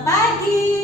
Selamat pagi.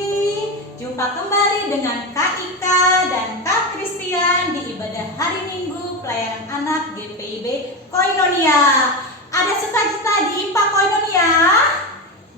Jumpa kembali dengan Kak Ika dan Kak Christian di ibadah hari Minggu pelayanan anak GPIB Koinonia. Ada sukacita di IPA Koinonia?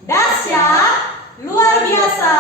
Dahsyat, luar biasa.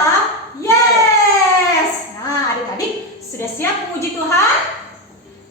Yes. Nah, adik-adik sudah siap memuji Tuhan?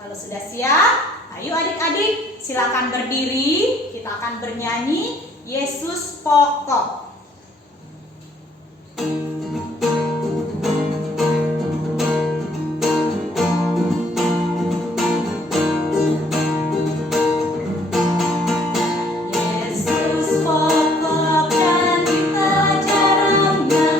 Kalau sudah siap, ayo adik-adik silakan berdiri. Kita akan bernyanyi Yesus Pokok.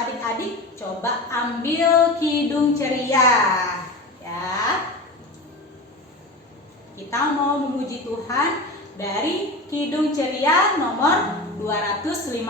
Adik-adik coba ambil kidung ceria ya. Kita mau memuji Tuhan dari kidung ceria nomor 257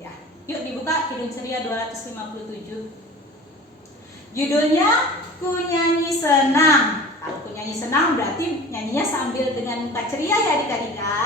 ya. Yuk dibuka kidung ceria 257. Judulnya Ku Nyanyi Senang. Kalau ku nyanyi senang berarti nyanyinya sambil dengan muka ceria ya adik-adik ya.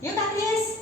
Yuk Kak Kris.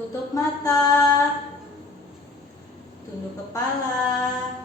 Tutup mata, tunduk kepala.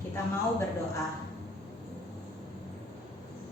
Kita mau berdoa.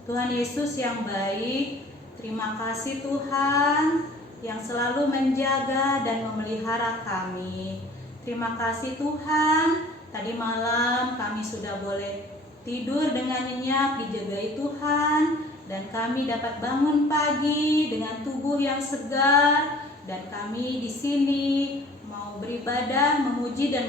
Tuhan Yesus yang baik, terima kasih Tuhan yang selalu menjaga dan memelihara kami. Terima kasih Tuhan, tadi malam kami sudah boleh tidur dengan nyenyak dijagai Tuhan, dan kami dapat bangun pagi dengan tubuh yang segar. Dan kami di sini mau beribadah, memuji dan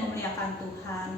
memuliakan Tuhan.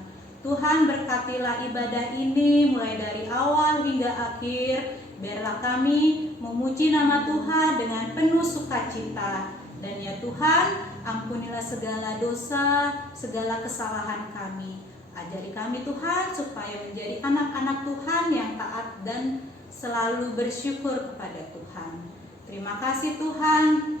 Tuhan berkatilah ibadah ini mulai dari awal hingga akhir. Biarlah kami memuji nama Tuhan dengan penuh sukacita. Dan ya Tuhan, ampunilah segala dosa, segala kesalahan kami. Ajari kami Tuhan supaya menjadi anak-anak Tuhan yang taat dan selalu bersyukur kepada Tuhan. Terima kasih Tuhan.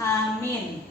Amin.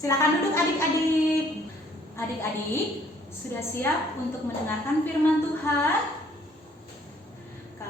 Silakan duduk adik-adik. Adik-adik sudah siap untuk mendengarkan firman Tuhan?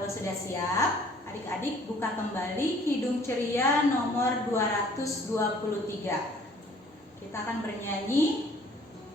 Kalau sudah siap, adik-adik buka kembali Kidung Ceria nomor 223. Kita akan bernyanyi,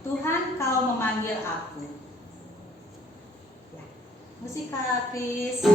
Tuhan Kau Memanggil Aku. Ya. Musik Kak Kris.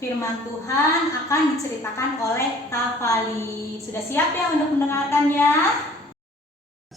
Firman Tuhan akan diceritakan oleh Kak Fali. Sudah siap ya untuk mendengarkannya?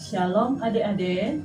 Shalom adik-adik.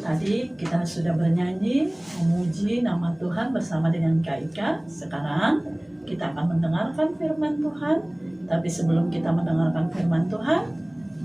Tadi kita sudah bernyanyi memuji nama Tuhan bersama dengan Kak Ika. Sekarang kita akan mendengarkan firman Tuhan. Tapi sebelum kita mendengarkan firman Tuhan,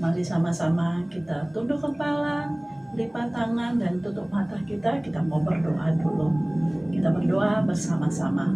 mari sama-sama kita tunduk kepala, lipat tangan dan tutup mata kita. Kita mau berdoa dulu. Kita berdoa bersama-sama.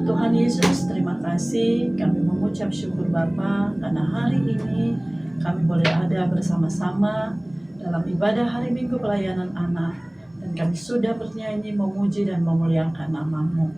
Tuhan Yesus, terima kasih. Kami mengucap syukur Bapa karena hari ini kami boleh ada bersama-sama dalam ibadah hari Minggu pelayanan anak. Dan kami sudah bernyanyi memuji dan memuliakan nama-Mu.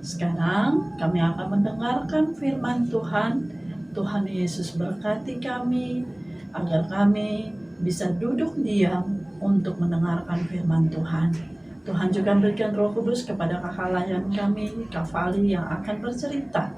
Sekarang kami akan mendengarkan firman Tuhan. Tuhan Yesus berkati kami agar kami bisa duduk diam untuk mendengarkan firman Tuhan. Tuhan juga berikan Roh Kudus kepada kakak layan kami, Kak Fali yang akan bercerita.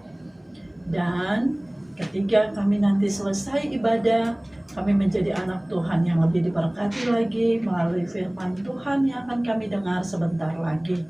Dan ketika kami nanti selesai ibadah, kami menjadi anak Tuhan yang lebih diberkati lagi melalui firman Tuhan yang akan kami dengar sebentar lagi.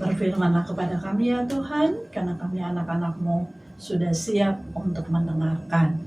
Berfirmanlah kepada kami ya Tuhan, karena kami anak-anak-Mu sudah siap untuk mendengarkan.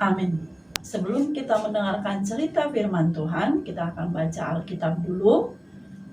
Amin. Sebelum kita mendengarkan cerita firman Tuhan, kita akan baca Alkitab dulu.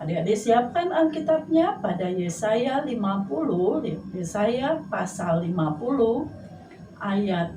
Adik-adik siapkan Alkitabnya pada Yesaya 50, Yesaya pasal 50 ayat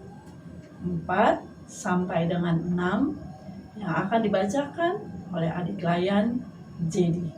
4 sampai dengan 6 yang akan dibacakan oleh adik layan Jadi.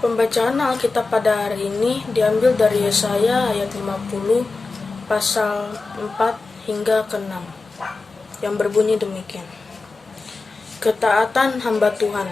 Pembacaan Alkitab pada hari ini diambil dari Yesaya ayat 50 pasal 4 hingga ke 6 yang berbunyi demikian. Ketaatan hamba Tuhan.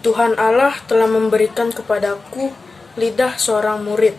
Tuhan Allah telah memberikan kepadaku lidah seorang murid,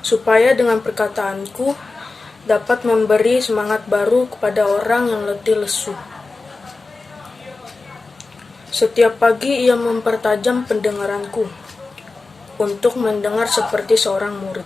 supaya dengan perkataanku dapat memberi semangat baru kepada orang yang letih lesu. Setiap pagi ia mempertajam pendengaranku untuk mendengar seperti seorang murid.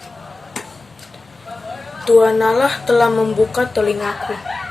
Tuhan Allah telah membuka telingaku,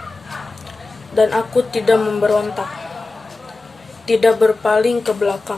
dan aku tidak memberontak, tidak berpaling ke belakang.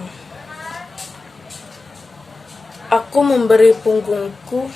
Aku memberi punggungku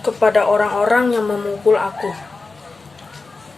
kepada orang-orang yang memukul aku,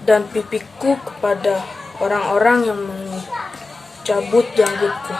dan pipiku kepada orang-orang yang mencabut janggutku.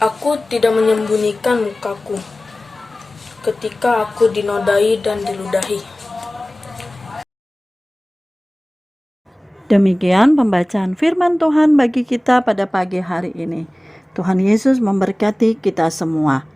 Aku tidak menyembunyikan mukaku ketika aku dinodai dan diludahi. Demikian pembacaan firman Tuhan bagi kita pada pagi hari ini. Tuhan Yesus memberkati kita semua.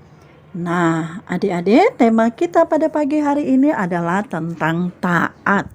Nah, adik-adik, tema kita pada pagi hari ini adalah tentang taat.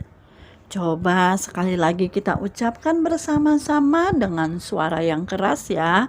Coba sekali lagi kita ucapkan bersama-sama dengan suara yang keras ya.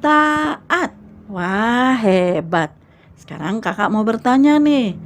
Taat. Wah, hebat. Sekarang kakak mau bertanya nih.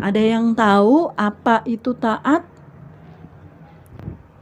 Ada yang tahu apa itu taat?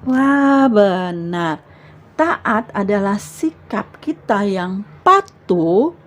Wah, benar. Taat adalah sikap kita yang patuh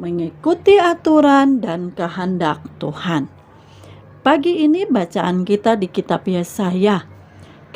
mengikuti aturan dan kehendak Tuhan. Pagi ini bacaan kita di kitab Yesaya.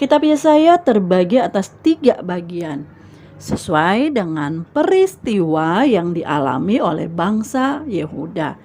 Kitab Yesaya terbagi atas 3 bagian, sesuai dengan peristiwa yang dialami oleh bangsa Yehuda.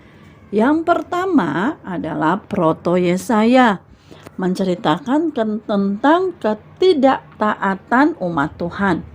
Yang pertama adalah Proto Yesaya, menceritakan tentang ketidaktaatan umat Tuhan.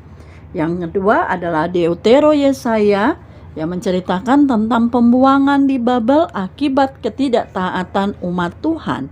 Yang kedua adalah Deutero Yesaya yang menceritakan tentang pembuangan di Babel akibat ketidaktaatan umat Tuhan.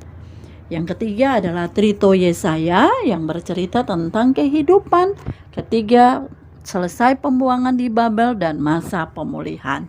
Yang ketiga adalah Trito Yesaya yang bercerita tentang kehidupan ketiga selesai pembuangan di Babel dan masa pemulihan.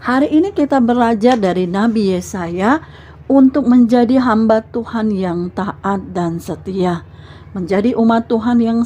Hari ini kita belajar dari Nabi Yesaya untuk menjadi hamba Tuhan yang taat dan setia, menjadi umat Tuhan yang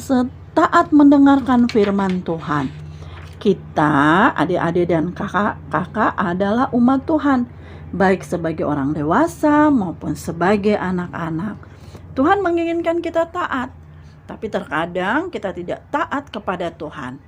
taat mendengarkan firman Tuhan. Kita, adik-adik dan kakak-kakak adalah umat Tuhan, baik sebagai orang dewasa maupun sebagai anak-anak. Tuhan menginginkan kita taat, tapi terkadang kita tidak taat kepada Tuhan.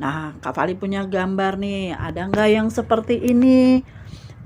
Nah, Kak Fali punya gambar nih, ada nggak yang seperti ini?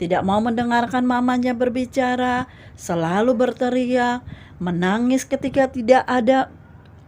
Tidak mau mendengarkan mamanya berbicara, selalu berteriak, menangis ketika tidak ada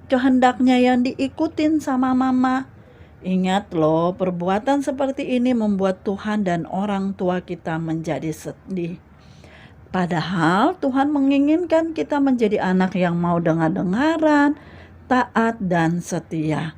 kehendaknya yang diikutin sama mama. Ingat loh, perbuatan seperti ini membuat Tuhan dan orang tua kita menjadi sedih. Padahal Tuhan menginginkan kita menjadi anak yang mau dengar-dengaran, taat dan setia.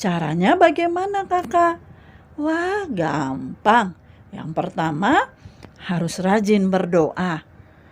Caranya bagaimana kakak? Wah, gampang. Yang pertama, harus rajin berdoa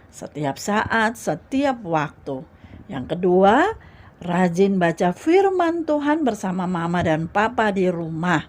setiap saat, setiap waktu. Yang kedua, rajin baca firman Tuhan bersama mama dan papa di rumah.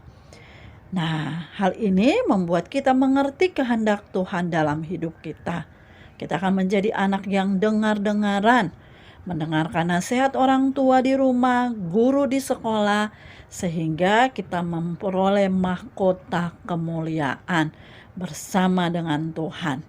Nah, hal ini membuat kita mengerti kehendak Tuhan dalam hidup kita. Kita akan menjadi anak yang dengar-dengaran, mendengarkan nasihat orang tua di rumah, guru di sekolah, sehingga kita memperoleh mahkota kemuliaan bersama dengan Tuhan.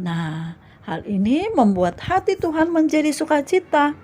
Nah, hal ini membuat hati Tuhan menjadi sukacita.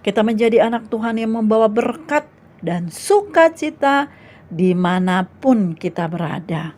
Kita menjadi anak Tuhan yang membawa berkat dan sukacita dimanapun kita berada.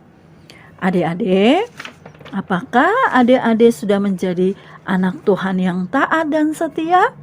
Adik-adik, apakah adik-adik sudah menjadi anak Tuhan yang taat dan setia?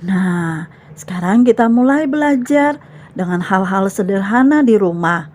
Nah, sekarang kita mulai belajar dengan hal-hal sederhana di rumah.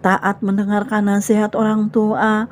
Taat mendengarkan nasihat orang tua,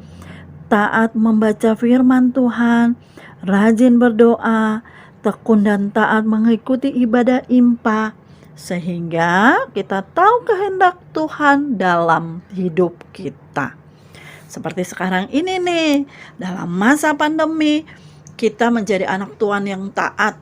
taat membaca firman Tuhan, rajin berdoa, tekun dan taat mengikuti ibadah impa, sehingga kita tahu kehendak Tuhan dalam hidup kita. Seperti sekarang ini nih, dalam masa pandemi, kita menjadi anak Tuhan yang taat.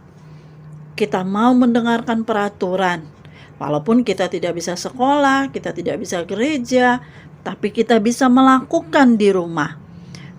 Kita mau mendengarkan peraturan. Walaupun kita tidak bisa sekolah, kita tidak bisa gereja, tapi kita bisa melakukan di rumah.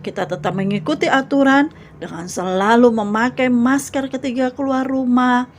Kita tetap mengikuti aturan dengan selalu memakai masker ketika keluar rumah,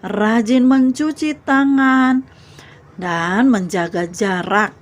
rajin mencuci tangan, dan menjaga jarak.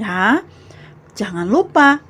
Ya, jangan lupa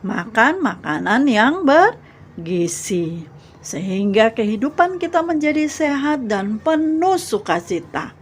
makan makanan yang bergizi, sehingga kehidupan kita menjadi sehat dan penuh sukacita.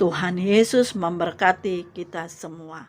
Tuhan Yesus memberkati kita semua.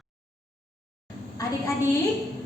Adik-adik,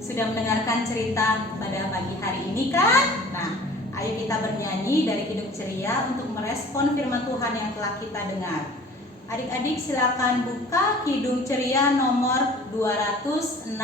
sudah mendengarkan cerita pada pagi hari ini kan? Nah, ayo kita bernyanyi dari Kidung Ceria untuk merespon firman Tuhan yang telah kita dengar. Adik-adik silakan buka Kidung Ceria nomor 269.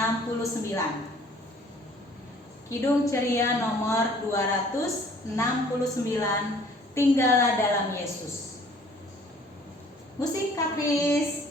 Kidung Ceria nomor 269, Tinggallah dalam Yesus. Musik Kak Kris.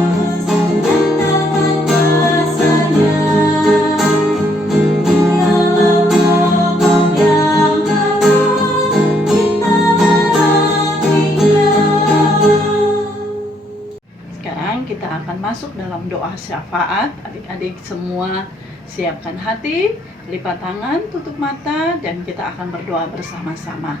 Kita akan masuk dalam doa syafaat. Adik-adik semua siapkan hati, lipat tangan, tutup mata, dan kita akan berdoa bersama-sama.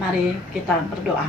Mari kita berdoa.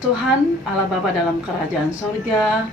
Tuhan Allah Bapa dalam kerajaan sorga,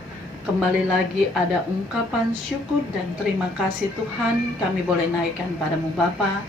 kembali lagi ada ungkapan syukur dan terima kasih Tuhan kami boleh naikkan padamu Bapa.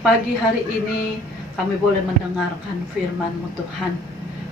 Pagi hari ini kami boleh mendengarkan firman-Mu Tuhan.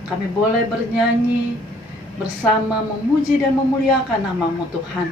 Kami boleh bernyanyi bersama memuji dan memuliakan nama-Mu Tuhan.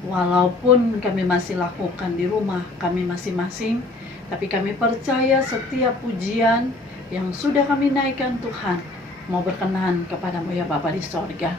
Walaupun kami masih lakukan di rumah kami masing-masing, tapi kami percaya setiap pujian yang sudah kami naikkan Tuhan mau berkenan kepada-Mu ya Bapa di sorga.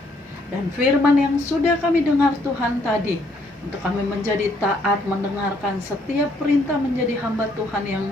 Dan firman yang sudah kami dengar Tuhan tadi, untuk kami menjadi taat mendengarkan setiap perintah, menjadi hamba Tuhan yang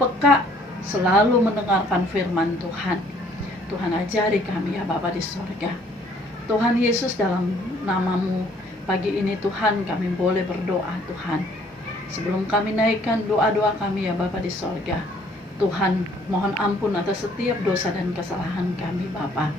peka, selalu mendengarkan firman Tuhan. Tuhan ajari kami ya Bapa di sorga. Tuhan Yesus, dalam nama-Mu pagi ini Tuhan kami boleh berdoa Tuhan. Sebelum kami naikkan doa-doa kami ya Bapa di sorga, Tuhan mohon ampun atas setiap dosa dan kesalahan kami Bapa.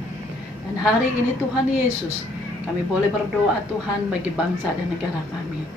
Dan hari ini Tuhan Yesus, kami boleh berdoa Tuhan bagi bangsa dan negara kami.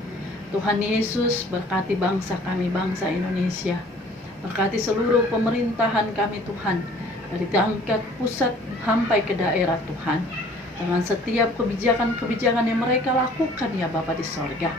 Tuhan Yesus, berkati bangsa kami, bangsa Indonesia. Berkati seluruh pemerintahan kami Tuhan, dari tingkat pusat sampai ke daerah Tuhan. Dengan setiap kebijakan-kebijakan yang mereka lakukan ya Bapa di sorga,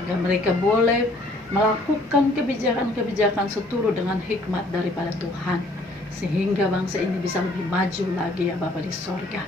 agar mereka boleh melakukan kebijakan-kebijakan seturut dengan hikmat daripada Tuhan, sehingga bangsa ini bisa lebih maju lagi ya Bapa di sorga.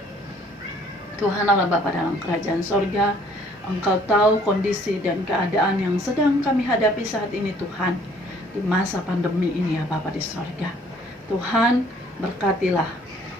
Tuhan Allah Bapa dalam kerajaan sorga, Engkau tahu kondisi dan keadaan yang sedang kami hadapi saat ini Tuhan, di masa pandemi ini ya Bapa di sorga. Tuhan, berkatilah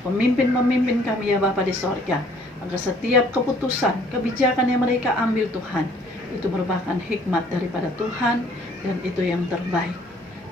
pemimpin-pemimpin kami ya Bapa di sorga, agar setiap keputusan, kebijakan yang mereka ambil Tuhan, itu merupakan hikmat daripada Tuhan, dan itu yang terbaik.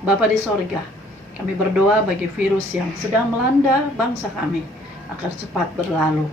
Bapa di sorga, kami berdoa bagi virus yang sedang melanda bangsa kami, agar cepat berlalu.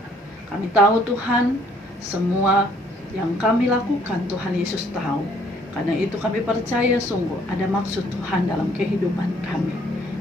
Kami tahu Tuhan, semua yang kami lakukan Tuhan Yesus tahu. Karena itu kami percaya sungguh ada maksud Tuhan dalam kehidupan kami.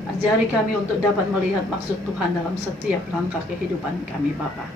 Ajari kami untuk dapat melihat maksud Tuhan dalam setiap langkah kehidupan kami Bapa.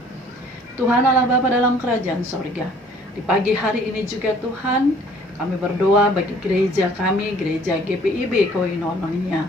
Tuhan Allah Bapa dalam kerajaan sorga, di pagi hari ini juga Tuhan, kami berdoa bagi gereja kami, gereja GPIB Koinonia.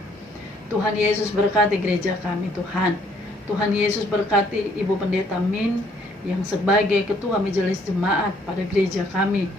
Tuhan Yesus berkati gereja kami Tuhan. Tuhan Yesus berkati Ibu Pendeta Min yang sebagai ketua majelis jemaat pada gereja kami,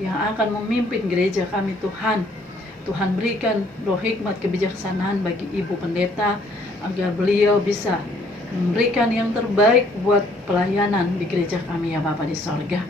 yang akan memimpin gereja kami Tuhan. Tuhan berikan roh hikmat kebijaksanaan bagi Ibu Pendeta, agar beliau bisa memberikan yang terbaik buat pelayanan di gereja kami ya Bapa di sorga.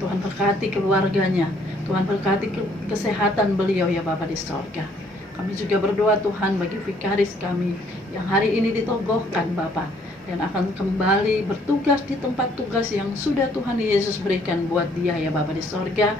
Tuhan berkati keluarganya, Tuhan berkati kesehatan beliau ya Bapa di sorga. Kami juga berdoa Tuhan bagi vikaris kami yang hari ini ditogohkan Bapa, dan akan kembali bertugas di tempat tugas yang sudah Tuhan Yesus berikan buat dia ya Bapa di sorga.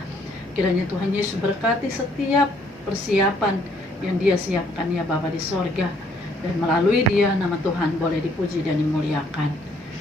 Kiranya Tuhan Yesus berkati setiap persiapan yang dia siapkan ya Bapa di sorga, dan melalui dia nama Tuhan boleh dipuji dan dimuliakan.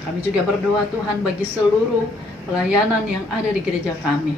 Kami juga berdoa Tuhan bagi seluruh pelayanan yang ada di gereja kami.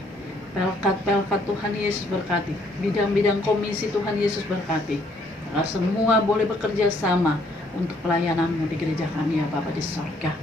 Pelkat-pelkat Tuhan Yesus berkati, bidang-bidang komisi Tuhan Yesus berkati, agar semua boleh bekerja sama untuk pelayanan-Mu di gereja kami ya Bapa di sorga.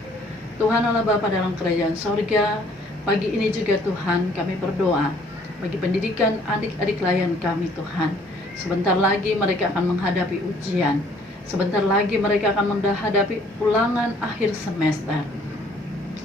Tuhan Allah Bapa dalam kerajaan sorga, pagi ini juga Tuhan kami berdoa bagi pendidikan adik-adik klien kami Tuhan. Sebentar lagi mereka akan menghadapi ujian. Sebentar lagi mereka akan menghadapi ulangan akhir semester.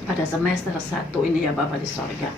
Pada semester 1 ini ya Bapa di sorga.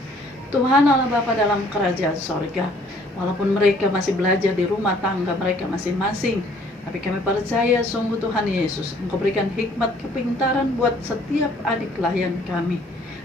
Tuhan Allah Bapa dalam kerajaan sorga, walaupun mereka masih belajar di rumah tangga mereka masing-masing, tapi kami percaya sungguh Tuhan Yesus, Engkau berikan hikmat kepintaran buat setiap adik klien kami,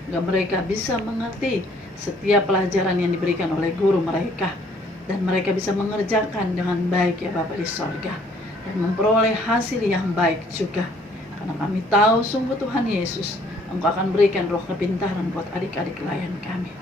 agar mereka bisa mengerti setiap pelajaran yang diberikan oleh guru mereka, dan mereka bisa mengerjakan dengan baik ya Bapa di sorga, dan memperoleh hasil yang baik juga. Karena kami tahu sungguh Tuhan Yesus, Engkau akan berikan roh kepintaran buat adik-adik klien kami.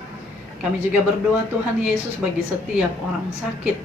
Kami juga berdoa Tuhan Yesus bagi setiap orang sakit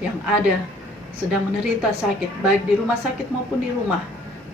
yang ada, sedang menderita sakit, baik di rumah sakit maupun di rumah.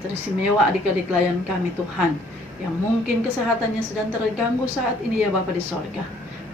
Teristimewa adik-adik klien kami Tuhan, yang mungkin kesehatannya sedang terganggu saat ini ya Bapa di sorga.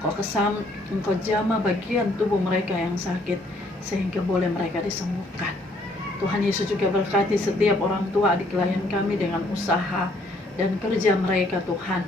Engkau jamah bagian tubuh mereka yang sakit, sehingga boleh mereka disembuhkan. Tuhan Yesus juga berkati setiap orang tua adik klien kami dengan usaha dan kerja mereka Tuhan,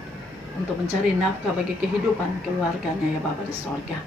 untuk mencari nafkah bagi kehidupan keluarganya ya Bapa di sorga.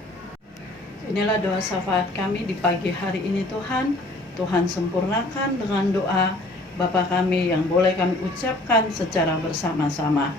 Inilah doa syafaat kami di pagi hari ini Tuhan. Tuhan sempurnakan dengan doa Bapa kami yang boleh kami ucapkan secara bersama-sama.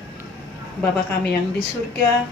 Bapa kami yang di surga,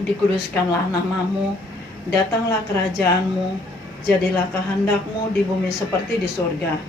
dikuduskanlah nama-Mu, datanglah kerajaan-Mu, jadilah kehendak-Mu di bumi seperti di surga.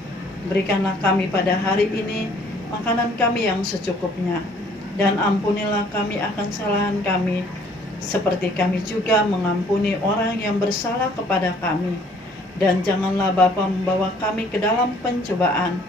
Berikanlah kami pada hari ini makanan kami yang secukupnya. dan ampunilah kami akan kesalahan kami, seperti kami juga mengampuni orang yang bersalah kepada kami. Dan janganlah Bapa membawa kami ke dalam pencobaan,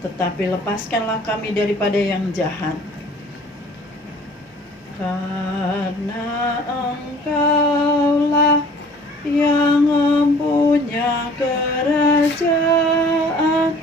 tetapi lepaskanlah kami daripada yang jahat. Karena Engkaulah yang mempunyai kerajaan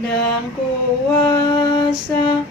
dan kuasa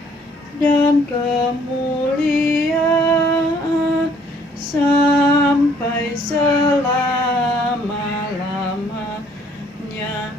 dan kemuliaan sampai selama-lamanya.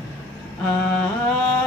Amin.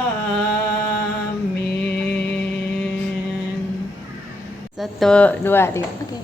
1, 2, 3. Oke.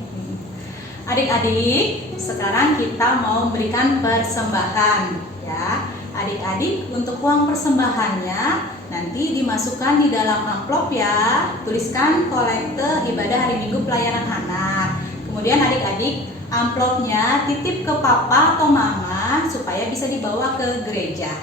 Adik-adik, sekarang kita mau memberikan persembahan ya. Adik-adik, untuk uang persembahannya nanti dimasukkan di dalam amplop ya. Tuliskan kolekte ibadah hari Minggu pelayanan anak. Kemudian adik-adik, amplopnya titip ke papa atau mama supaya bisa dibawa ke gereja.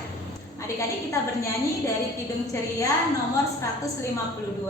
Adik-adik, kita bernyanyi dari Kidung Ceria nomor 152.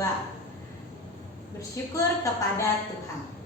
Bersyukur kepada Tuhan.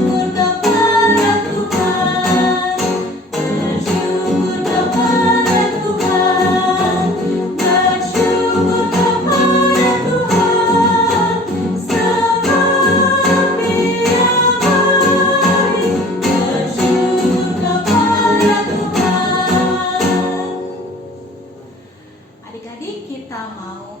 Adik-adik, kita mau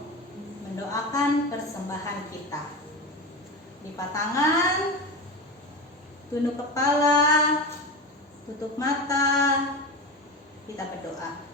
mendoakan persembahan kita. Lipat tangan, tunduk kepala, tutup mata, kita berdoa.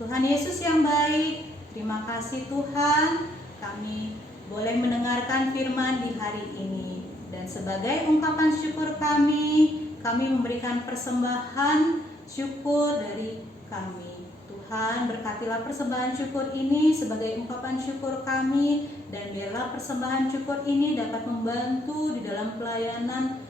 Tuhan Yesus yang baik, terima kasih Tuhan, kami boleh mendengarkan firman di hari ini. Dan sebagai ungkapan syukur kami memberikan persembahan syukur dari kami. Tuhan, berkatilah persembahan syukur ini sebagai ungkapan syukur kami, dan biarlah persembahan syukur ini dapat membantu di dalam pelayanan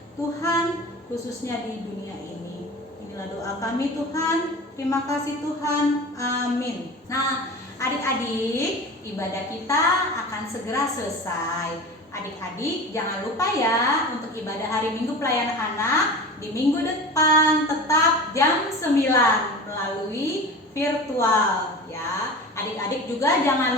Tuhan, khususnya di dunia ini. Inilah doa kami Tuhan, terima kasih Tuhan, amin. Nah, adik-adik, ibadah kita akan segera selesai. Adik-adik, jangan lupa ya untuk ibadah hari Minggu pelayanan anak di minggu depan tetap jam 9 melalui virtual ya. Adik-adik juga jangan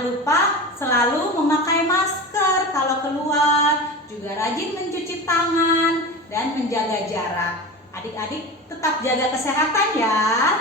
lupa selalu memakai masker kalau keluar, juga rajin mencuci tangan dan menjaga jarak. Adik-adik tetap jaga kesehatan ya.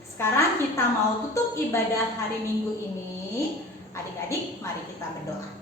Sekarang kita mau tutup ibadah hari Minggu ini. Adik-adik, mari kita berdoa.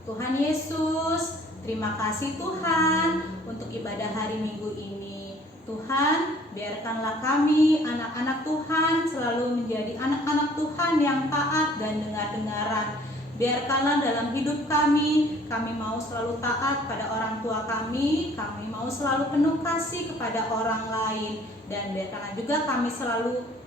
Tuhan Yesus, terima kasih Tuhan untuk ibadah hari Minggu ini. Tuhan, biarkanlah kami anak-anak Tuhan selalu menjadi anak-anak Tuhan yang taat dan dengar-dengaran. Biarkanlah dalam hidup kami mau selalu taat pada orang tua kami mau selalu penuh kasih kepada orang lain, dan biarkanlah juga kami selalu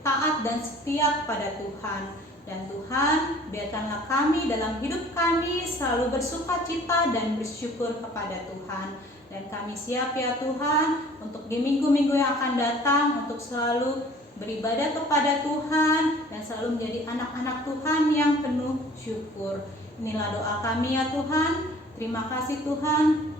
taat dan setia pada Tuhan. Dan Tuhan, biarkanlah kami dalam hidup kami selalu bersukacita dan bersyukur kepada Tuhan. Dan kami siap ya Tuhan untuk di minggu-minggu yang akan datang untuk selalu beribadah kepada Tuhan dan selalu menjadi anak-anak Tuhan yang penuh syukur. Inilah doa kami ya Tuhan. Terima kasih Tuhan.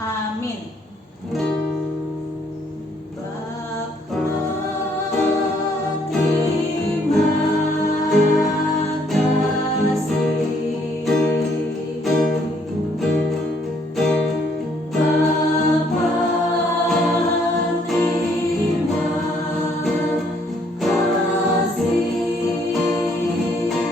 Amin.